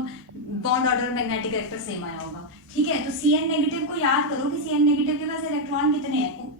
bond order magnetic character same आया होगा, ठीक है। तो Cn नेगेटिव को याद करो कि Cn नेगेटिव के पास इलेक्ट्रॉन कितने हैं,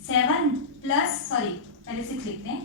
7 प्लस सॉरी पहले 6 लिखते हैं,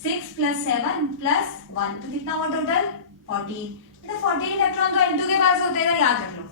6 प्लस 7 प्लस 1, तो कितना हुआ टोटल 14। बेटा 14 इलेक्ट्रॉन तो N2 के पास होते हैं, याद रख लो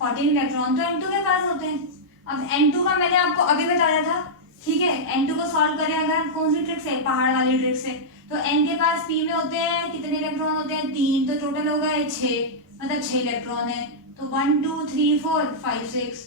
14 इलेक्ट्रॉन तो N2 के पास होते हैं। अब N2 का मैंने आपको अभी बताया था, ठीक है। N2 को सॉल्व करें अगर कौन सी ट्रिक से, पहाड़ वाली ट्रिक से, तो N के पास P में होते हैं कितने इलेक्ट्रॉन होते हैं, 3, तो टोटल हो गए 6, मतलब 6 इलेक्ट्रॉन है। तो 1 2 3 4 5 6,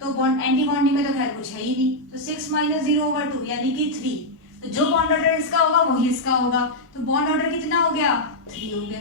तो बॉन्ड एंटी बॉन्डिंग में तो खैर कुछ है ही नहीं, तो 6 - 0/2 यानी कि 3। तो जो बॉन्ड ऑर्डर इसका होगा वही इसका होगा, तो बॉन्ड ऑर्डर कितना हो गया, 3 हो गया।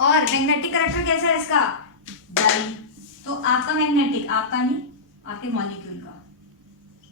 और मैग्नेटिक करेक्टर कैसा है इसका, डाई। तो आपका मैग्नेटिक, आपका नहीं, आपके मॉलिक्यूल का,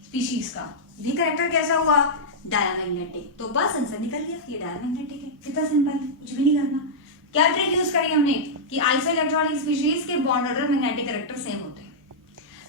स्पीशीज का भी करेक्टर कैसा हुआ, डायमैग्नेटिक। तो बस आंसर निकल गया, ये डायमैग्नेटिक है। कितना सिंपल है, कुछ भी नहीं करना। क्या ट्रिक यूज करी हमने कि आइसो इलेक्ट्रॉनिक स्पीशीज के bond order magnetic character same होते हैं।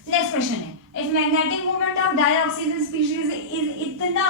नेक्स्ट क्वेश्चन है, if magnetic moment of dioxygen species is इतना,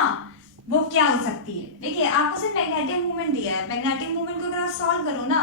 वो क्या हो सकती है। देखिए आपको सिर्फ मैग्नेटिक मूवमेंट दिया है, मैग्नेटिक मूवमेंट को अगर आप सॉल्व करो ना,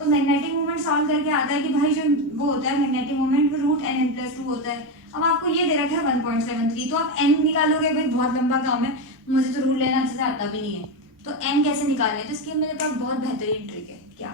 तो मैग्नेटिक मूवमेंट सॉल्व करके आता है कि भाई जो वो होता है मैग्नेटिक मूवमेंट √n+2 होता है। अब आपको ये दे रखा है 1.73, तो आप n निकालोगे, भाई बहुत लंबा काम है, मुझे तो रूल लेना अच्छे से आता भी नहीं है, तो n कैसे निकालने, तो इसकी मेरे पास बहुत बेहतरीन ट्रिक है। क्या,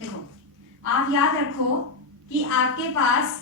देखो आप याद रखो कि आपके पास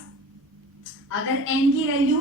अगर n की वैल्यू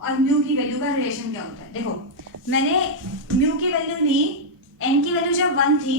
और म्यू की वैल्यू का रिलेशन क्या होता है। देखो मैंने म्यू की वैल्यू ली, n की वैल्यू जब 1 थी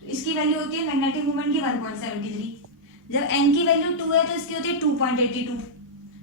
तो इसकी वैल्यू होती है मैग्नेटिक मोमेंट की 1.73, जब n की वैल्यू 2 है तो इसकी होती है 2.82,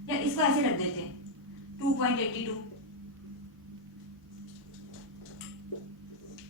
या इसको ऐसे रख देते हैं 2.82।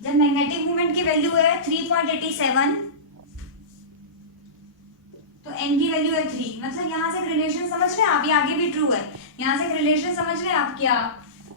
जब मैग्नेटिक मोमेंट की वैल्यू है 3.87 तो n की वैल्यू है 3, मतलब यहां से रिलेशन समझ रहे हैं आप, ये आगे भी ट्रू है, यहां से रिलेशन समझ रहे हैं आप क्या,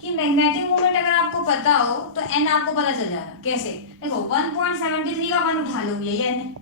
कि मैग्नेटिक मोमेंट अगर आपको पता हो तो n आपको पता चल जाएगा। कैसे, देखो 1.73 का 1 उठा लो, ये n है,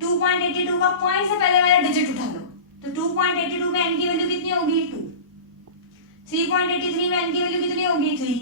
2.82 का पॉइंट से पहले वाला डिजिट उठा लो, तो 2.82 में n की वैल्यू कितनी होगी 2, 3.83 में n की वैल्यू कितनी होगी 3,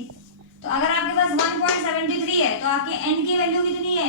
तो अगर आपके पास 1.73 है तो आपके n की वैल्यू कितनी है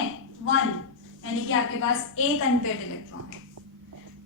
1, यानी कि आपके पास एक अनपेयर्ड इलेक्ट्रॉन है।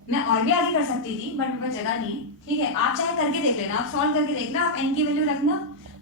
मैं और भी आगे कर सकती थी बट मेरे पास जगह नहीं है, ठीक है। आप चाहे करके देख लेना, आप सॉल्व करके देखना, आप n की वैल्यू रखना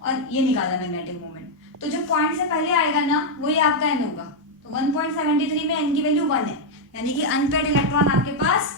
और ये निकालना मैग्नेटिक मोमेंट, तो जो पॉइंट से पहले आएगा ना वही आपका n होगा। तो 1.73 में n की वैल्यू 1 है, यानी कि अनपेयर्ड इलेक्ट्रॉन आपके पास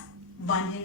1 है।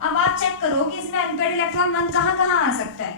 अब आप चेक करो कि इसमें अनपेयर्ड इलेक्ट्रॉन 1 कहाँ कहाँ आ सकता है।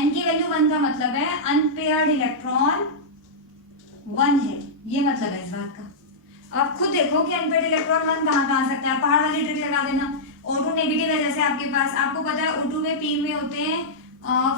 n की वैल्यू 1 का मतलब है अनपेयर्ड इलेक्ट्रॉन 1 है, ये मतलब है इस बात का। आप खुद देखो कि अनपेयर्ड इलेक्ट्रॉन 1 कहाँ कहाँ आ सकता है, पहाड़ वाली ट्रिक लगा देना। O2 नेगेटिव है, जैसे आपके पास, आपको पता है O2 में P में होते हैं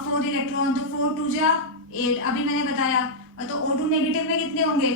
4 इलेक्ट्रॉन, तो 4 2 जा 8, अभी मैंने बताया। और तो O2 नेगेटिव में कितने होंगे,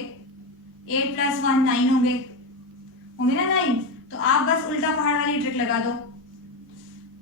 8 + 1 9 होंगे ना 9, तो आप बस उल्टा पहाड़ वाली ट्रिक लगा दो,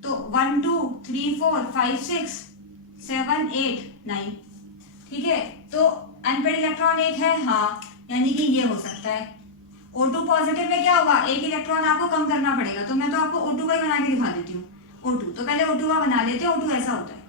तो 1 2 3 4 5 6 7 8 9, ठीक है। तो अनपेयर्ड इलेक्ट्रॉन 1 है, हाँ, यानी कि ये हो सकता है। O2 पॉजिटिव में क्या होगा, एक इलेक्ट्रॉन आपको कम करना पड़ेगा, तो मैं तो आपको O2 का ही बना के दिखा देती हूँ। O2 तो पहले O2 का बना लेते हैं, O2 ऐसा होता है,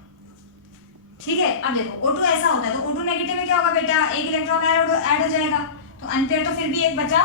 ठीक है। अब देखो O2 ऐसा होता है, तो O2 नेगेटिव में क्या होगा बेटा, एक इलेक्ट्रॉन ऐड हो जाएगा, तो अनपेयर तो फिर भी एक बचा,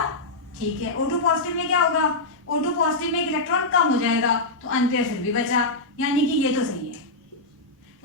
ठीक है। O2 पॉजिटिव में क्या होगा, O2 पॉजिटिव में एक इलेक्ट्रॉन कम हो जाएगा, तो अनपेयर फिर भी बचा, यानी कि ये तो सही है।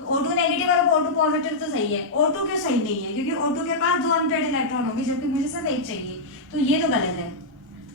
तो O2 नेगेटिव और O2 पॉजिटिव तो सही है। O2 क्यों सही नहीं है, क्योंकि O2 के पास 2 अनपेयर्ड इलेक्ट्रॉन होंगे, जबकि मुझे सिर्फ एक चाहिए, तो ये तो गलत है,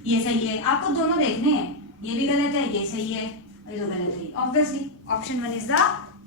ये सही है। आपको दोनों देखने हैं, ये भी गलत है, ये सही है, ये तो गलत है। Obviously option 1 is the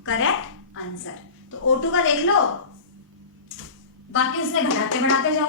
correct answer. तो O2 का देख लो, बाकी उसमें घटाते बढ़ाते जाओ।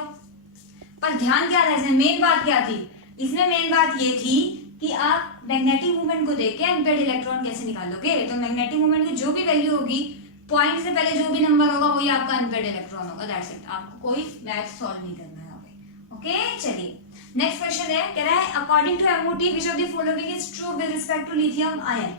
पर ध्यान क्या था इसमें, मेन बात क्या थी, इसमें मेन बात ये थी कि आप मैग्नेटिक मूवमेंट को देख के अनपेयर्ड इलेक्ट्रॉन कैसे निकालोगे। तो मैग्नेटिक मूवमेंट की जो भी वैल्यू होगी, पॉइंट से पहले जो भी नंबर होगा वही आपका अनपेयर्ड इलेक्ट्रॉन होगा, दैट्स इट। आपको कोई मैथ सॉल्व नहीं करना है यहाँ पे, ओके। चलिए नेक्स्ट क्वेश्चन है, कह रहा है according to MOT which of the following is true with respect to lithium ion.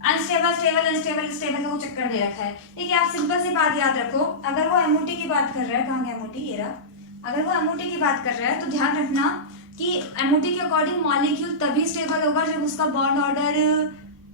Unstable stable unstable stable का वो चक्कर दे रखा है। देखिए आप सिंपल सी बात याद रखो, अगर वो एमओटी की बात कर रहा है, कहाँ गया एमओटी, ये रहा, अगर वो एमओटी की बात कर रहा है तो ध्यान रखना कि एमओटी के अकॉर्डिंग मॉलिक्यूल तभी स्टेबल होगा जब उसका बॉन्ड ऑर्डर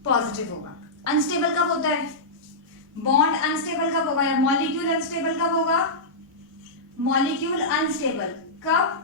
पॉजिटिव होगा। अनस्टेबल कब होता है, बॉन्ड अनस्टेबल कब होगा, या मॉलिक्यूल अनस्टेबल कब होगा, मॉलिक्यूल अनस्टेबल कब,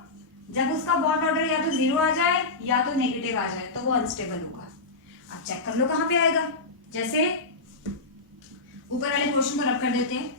जब उसका बॉन्ड ऑर्डर या तो 0 आ जाए या तो नेगेटिव आ जाए, तो वो अनस्टेबल होगा। अब चेक कर लो कहां पे आएगा, जैसे ऊपर वाले क्वेश्चन को रब कर देते हैं।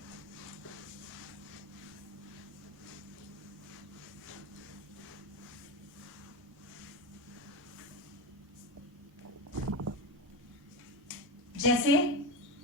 जैसे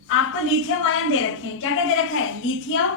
आपको लिथियम आयन दे रखे हैं, क्या क्या दे रखा है, लिथियम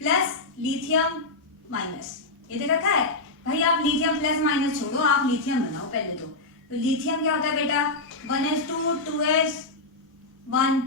प्लस लिथियम माइनस, ये दे रखा है। भाई आप लिथियम प्लस माइनस छोड़ो, आप लिथियम बनाओ पहले तो लिथियम क्या होता है बेटा, 1s2 2s1,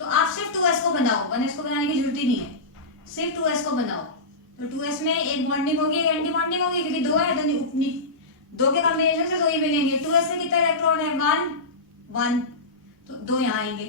तो आप सिर्फ 2s को बनाओ, 1s को बनाने की जरूरत ही नहीं है, सिर्फ 2s को बनाओ। तो 2s में एक बॉन्डिंग होगी, एक एंटी बॉन्डिंग होगी, क्योंकि 2 है तो 2 के कॉम्बिनेशन से 2 ही मिलेंगे। 2s में कितना इलेक्ट्रॉन है, 1 1, तो 2 यहाँ आएंगे,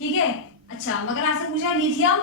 ठीक है। अच्छा मगर आपसे पूछा lithium,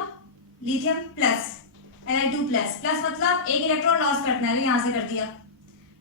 lithium plus Li2 plus, plus मतलब एक इलेक्ट्रॉन लॉस करना है तो यहाँ से कर दिया,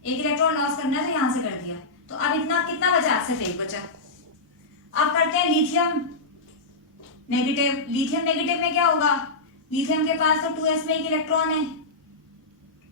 एक इलेक्ट्रॉन लॉस करना है तो यहाँ से कर दिया, तो अब इतना कितना बचा, सिर्फ एक बचा। अब करते हैं लिथियम नेगेटिव, लिथियम नेगेटिव में क्या होगा, लिथियम के पास तो 2s में एक इलेक्ट्रॉन है,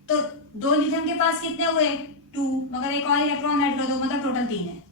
तो 2 लिथियम के पास कितने हुए, 2, मगर एक और इलेक्ट्रॉन ऐड कर दो मतलब टोटल 3 है।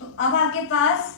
तो अब आपके पास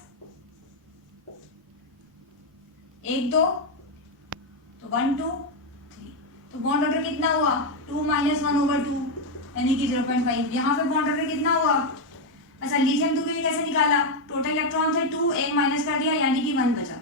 1 2, तो 1 2 3, तो बॉन्ड ऑर्डर कितना हुआ, 2 - 1/2 यानी कि 0.5। यहाँ पे बॉन्ड ऑर्डर कितना हुआ, अच्छा लिथियम 2 के लिए कैसे निकाला, टोटल इलेक्ट्रॉन थे 2, एक माइनस कर दिया यानी कि 1 बचा,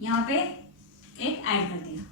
यहाँ पे एक ऐड कर दिया।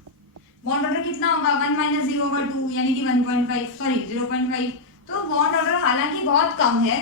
बॉन्ड ऑर्डर कितना होगा, 1 - 0/2 यानी कि 1.5 सॉरी 0.5। तो बॉन्ड ऑर्डर हालांकि बहुत कम है,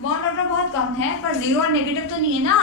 बॉन्ड ऑर्डर बहुत कम है, पर 0 और नेगेटिव तो नहीं है ना,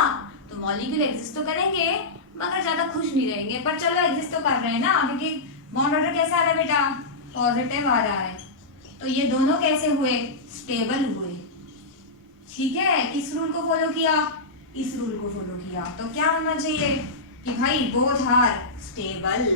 तो मॉलिक्यूल एग्जिस्ट तो करेंगे मगर ज्यादा खुश नहीं रहेंगे, पर चलो एग्जिस्ट तो कर रहे हैं ना, क्योंकि बॉन्ड ऑर्डर कैसा आ रहा है बेटा, पॉजिटिव आ रहा है। तो ये दोनों कैसे हुए, स्टेबल हुए, ठीक है। किस रूल को फॉलो किया, इस रूल को फॉलो किया, तो क्या होना चाहिए कि भाई both are stable.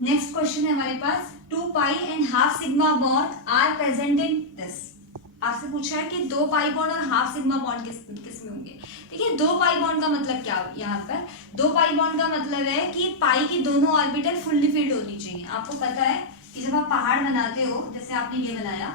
Next question है हमारे पास, 2 pi and half sigma bond are present in this. आपसे पूछा है कि 2 पाई बॉन्ड और हाफ सिग्मा बॉन्ड किस में होंगे। देखिए 2 पाई बॉन्ड का मतलब क्या, यहाँ पर 2 पाई बॉन्ड का मतलब है कि पाई की दोनों ऑर्बिटल फुल्ली फिल्ड होनी चाहिए। आपको पता है कि जब आप पहाड़ बनाते हो, जैसे आपने ये बनाया,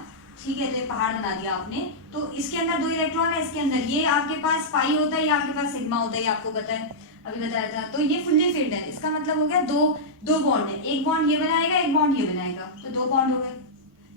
ठीक है, तो ये पहाड़ बना दिया आपने, तो इसके अंदर 2 इलेक्ट्रॉन है, इसके अंदर ये आपके पास पाई होता है, ये आपके पास सिग्मा होता है, ये आपको पता है, अभी बताया था। तो ये फुल्ली फिल्ड है, इसका मतलब हो गया दो बॉन्ड है, एक बॉन्ड ये बनाएगा, एक बॉन्ड ये बनाएगा, तो 2 बॉन्ड हो गए।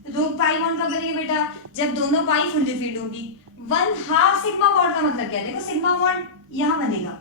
तो 2 पाई बॉन्ड कब बनेगी बेटा, जब दोनों पाई फुल्ली फिल्ड होगी। 1 हाफ सिग्मा बॉन्ड का मतलब क्या है, देखो सिग्मा बॉन्ड यहाँ बनेगा,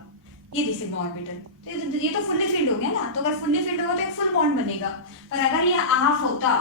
ये थी सिग्मा ऑर्बिटल, तो ये तो फुल्ली फिल्ड हो गया ना, तो अगर फुल्ली फिल्ड होगा तो एक फुल बॉन्ड बनेगा। पर अगर ये हाफ होता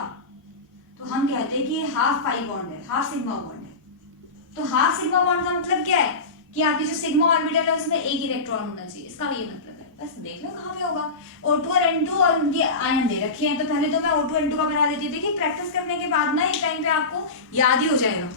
तो हम कहते हैं कि ये हाफ पाई बॉन्ड है, हाफ सिग्मा बॉन्ड है। तो हाफ सिग्मा बॉन्ड का मतलब क्या है कि आपकी जो सिग्मा ऑर्बिटल है उसमें एक इलेक्ट्रॉन होना चाहिए, इसका ये मतलब है। बस देख लो कहाँ पे होगा, O2 और N2 और उनके आयन दे रखे हैं, तो पहले तो मैं O2 N2 का बना देती थी। देखिए प्रैक्टिस करने के बाद ना एक टाइम पे आपको याद ही हो जाएगा,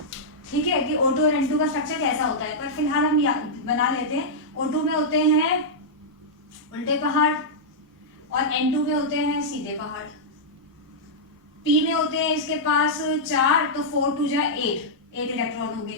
ठीक है, कि O2 और N2 का स्ट्रक्चर कैसा होता है। पर फिलहाल हम बना लेते हैं। O2 में होते हैं उल्टे पहाड़ और N2 में होते हैं सीधे पहाड़। P में होते हैं इसके पास 4, तो 4 2 जा 8 इलेक्ट्रॉन होंगे,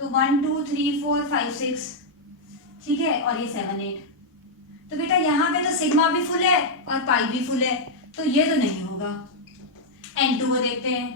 तो 1 2 3 4 5 6, ठीक है, और ये 7 8। तो बेटा यहाँ पे तो सिग्मा भी फुल है और पाई भी फुल है, तो ये तो नहीं होगा। N2 को देखते हैं,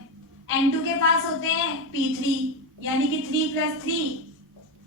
N2 के पास होते हैं P3 यानी कि 3 + 3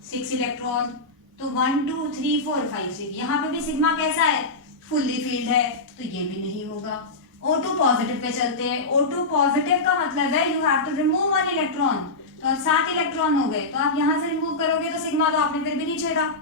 6 इलेक्ट्रॉन, तो 1 2 3 4 5 6। यहाँ पे भी सिग्मा कैसा है, फुल्ली फील्ड है, तो ये भी नहीं होगा। O2 पॉजिटिव पे चलते हैं। O2 पॉजिटिव का मतलब है you have to remove 1 electron, तो 7 इलेक्ट्रॉन हो गए, तो आप यहाँ से रिमूव करोगे तो सिग्मा तो आपने फिर भी नहीं छेड़ा,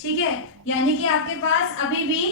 ठीक है, यानी कि आपके पास अभी भी,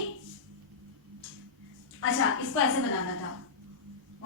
अच्छा इसको ऐसे बनाना था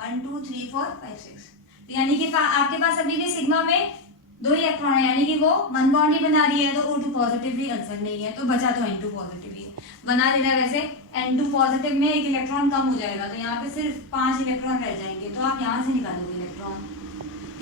1 2 3 4 5 6, तो यानी कि आपके पास अभी भी सिग्मा में 2 इलेक्ट्रॉन है, यानी कि वो 1 बॉन्ड ही बना रही है, तो O2 पॉजिटिव भी आंसर नहीं है, तो बचा तो N2 पॉजिटिव ही है। बना लेना, वैसे N2 पॉजिटिव में 1 इलेक्ट्रॉन कम हो जाएगा, तो यहाँ पे सिर्फ 5 इलेक्ट्रॉन रह जाएंगे, तो आप यहाँ से निकालोगे इलेक्ट्रॉन,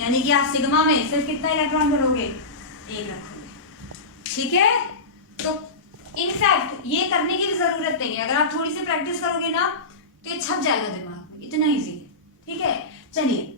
यानी कि आप सिग्मा में सिर्फ कितना इलेक्ट्रॉन करोगे, 1 रखोगे, ठीक है। तो इनफैक्ट ये करने की भी जरूरत नहीं है, अगर आप थोड़ी सी प्रैक्टिस करोगे ना तो ये छप जाएगा दिमाग में, इतना इजी है। ठीक है, चलिए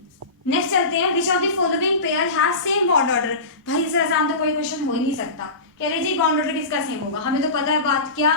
नेक्स्ट चलते हैं। विच of the following pair has same bond order. भाई इससे आसान तो कोई क्वेश्चन हो ही नहीं सकता। कह रहे जी बॉन्ड ऑर्डर किसका सेम होगा, हमें तो पता है बात क्या,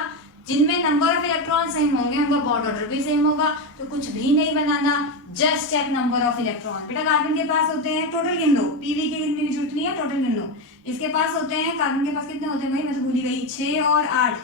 जिनमें नंबर ऑफ इलेक्ट्रॉन सेम होंगे उनका बॉन्ड ऑर्डर भी सेम होगा, तो कुछ भी नहीं बनाना, just check number of electron. बेटा कार्बन के पास होते हैं, टोटल गिन लो, पीवी के गिनने की जरूरत नहीं है, टोटल गिन लो। इसके पास होते हैं, कार्बन के पास कितने होते हैं भाई, मैं तो भूल ही गई, 6 और 8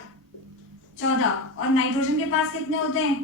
14, और नाइट्रोजन के पास कितने होते हैं,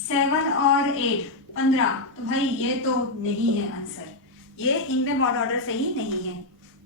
7 और 8 15। तो भाई ये तो नहीं है आंसर, ये इनमें बॉन्ड ऑर्डर सही नहीं है।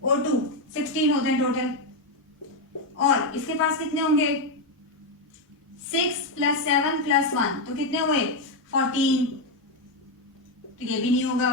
O2 16 होते हैं टोटल, और इसके पास कितने होंगे, 6 + 7 + 1 तो कितने हुए 14, तो ये भी नहीं होगा।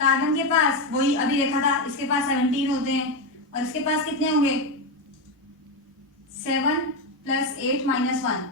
कार्बन के पास वही अभी देखा था, इसके पास 17 होते हैं, और इसके पास कितने होंगे 7 + 8 - 1,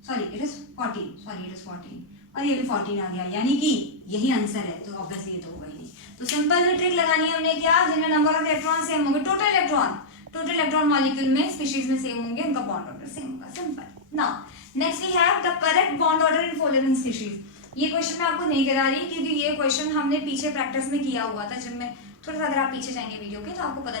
सॉरी इट इज 14, और ये भी 14 आ गया, यानी कि यही आंसर है, तो ऑब्वियसली ये तो होगा ही नहीं। तो सिंपल में ट्रिक लगानी है हमने क्या, जिनमें नंबर ऑफ इलेक्ट्रॉन सेम होंगे, टोटल इलेक्ट्रॉन मॉलिक्यूल में स्पीशीज में सेम होंगे, उनका बॉन्ड ऑर्डर सेम होगा, simple. Now next we have the correct bond order in following species. ये क्वेश्चन मैं आपको नहीं करा रही क्योंकि ये क्वेश्चन हमने पीछे प्रैक्टिस में किया हुआ था, जिनमें थोड़ा सा अगर आप पीछे जाएंगे वीडियो के तो आपको पता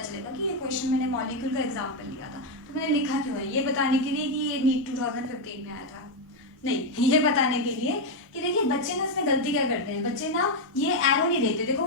चलेगा कि ये क्वेश्चन मैंने मॉलिक्यूल का एग्जाम्पल लिया था। तो मैंने लिखा क्यों है, ये बताने के लिए कि ये नीट 2015 में आया था, नहीं ये बताने के लिए कि देखिए बच्चे ना इसमें गलती क्या करते हैं, बच्चे ना ये एरो नहीं देते। देखो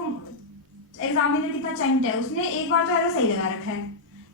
एग्जामिनर कितना चंट है, उसने एक बार तो एरो सही लगा रखा है,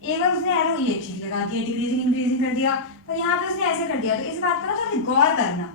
एक बार उसने एरो ये ठीक लगा दिया, डिक्रीजिंग इंक्रीजिंग कर दिया, तो यहाँ पे उसने ऐसे कर दिया। तो इस बात को ना थोड़ी गौर करना,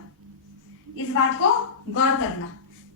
इस बात को गौर करना,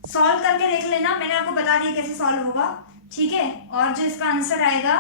सॉल्व करके देख लेना, मैंने आपको बता दिया कैसे सॉल्व होगा, ठीक है। और जो इसका आंसर आएगा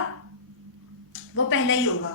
वो पहला ही होगा,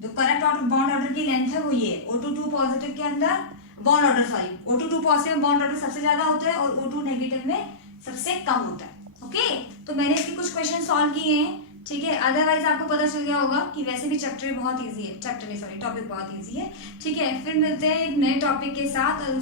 जो करेक्ट बॉन्ड ऑर्डर की लेंथ है वो ये O2 पॉजिटिव के अंदर bond order, sorry O2 positive में बॉन्ड ऑर्डर सबसे ज्यादा होता है और O2 नेगेटिव में सबसे कम होता है। ओके, तो मैंने इसके कुछ क्वेश्चन सॉल्व किए हैं, ठीक है। अदरवाइज आपको पता चल गया होगा कि वैसे भी चैप्टर बहुत इजी है, चैप्टर नहीं सॉरी टॉपिक बहुत इजी है, ठीक है। फिर मिलते हैं एक नए टॉपिक के साथ और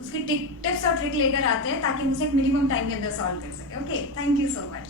उसकी टिप्स और ट्रिक लेकर आते हैं ताकि मुझे एक मिनिमम टाइम के अंदर सॉल्व कर सके। Okay, thank you so much.